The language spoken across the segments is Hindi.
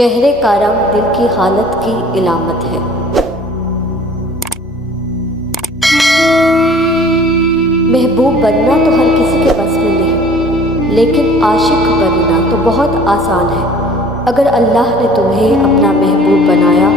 चेहरे का रंग दिल की हालत की इलामत है। महबूब बनना तो हर किसी के बस में नहीं, लेकिन आशिक बनना तो बहुत आसान है। अगर अल्लाह ने तुम्हें अपना महबूब बनाया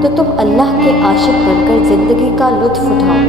तो तुम अल्लाह के आशिक बनकर ज़िंदगी का लुत्फ़ उठाओ,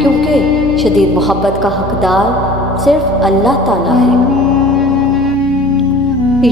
क्योंकि शदीद मोहब्बत का हकदार सिर्फ अल्लाह ताला है।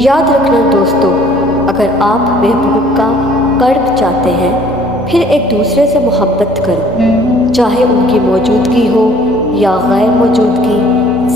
याद रखना दोस्तों, अगर आप महबूब का कर्ब चाहते हैं फिर एक दूसरे से मोहब्बत करो, चाहे उनकी मौजूदगी हो या गैर मौजूदगी,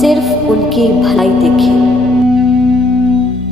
सिर्फ उनकी भलाई देखिए।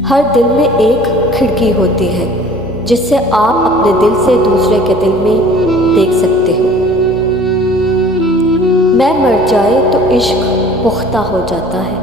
हर दिल में एक खिड़की होती है जिससे आप अपने दिल से दूसरे के दिल में देख सकते हो। मैं मर जाए तो इश्क पुख्ता हो जाता है।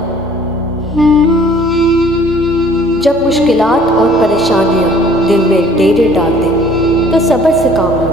जब मुश्किलात और परेशानियां दिल में डेरे डाल दें तो सब्र से काम लो,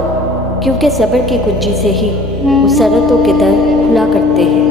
क्योंकि सब्र की कुंजी से ही मुसरतों के दर खुला करते हैं।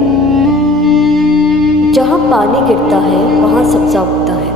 जहाँ पानी गिरता है वहाँ सब्ज़ा उगता है,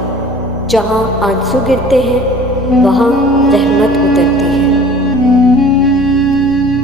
जहाँ आंसू गिरते हैं वहाँ रहमत उतरती है।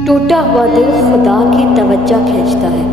टूटा हुआ दिल खुदा की तवज्जो खींचता है।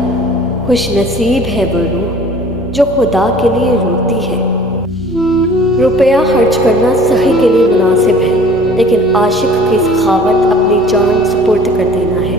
खुश नसीब है वो रूह जो खुदा के लिए रोती है। रुपया खर्च करना सही के लिए मुनासिब है, लेकिन आशिक की सखावत अपनी जान सुपुर्द कर देना है।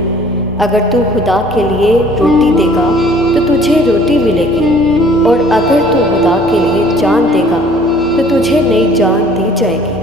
अगर तू खुदा के लिए रोटी देगा तो तुझे रोटी मिलेगी, और अगर तू खुदा के लिए जान देगा तो तुझे नई जान दी जाएगी।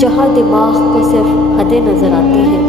जहाँ दिमाग को सिर्फ हदें नज़र आती हैं,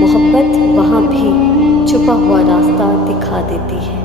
मोहब्बत वहाँ भी छुपा हुआ रास्ता दिखा देती है।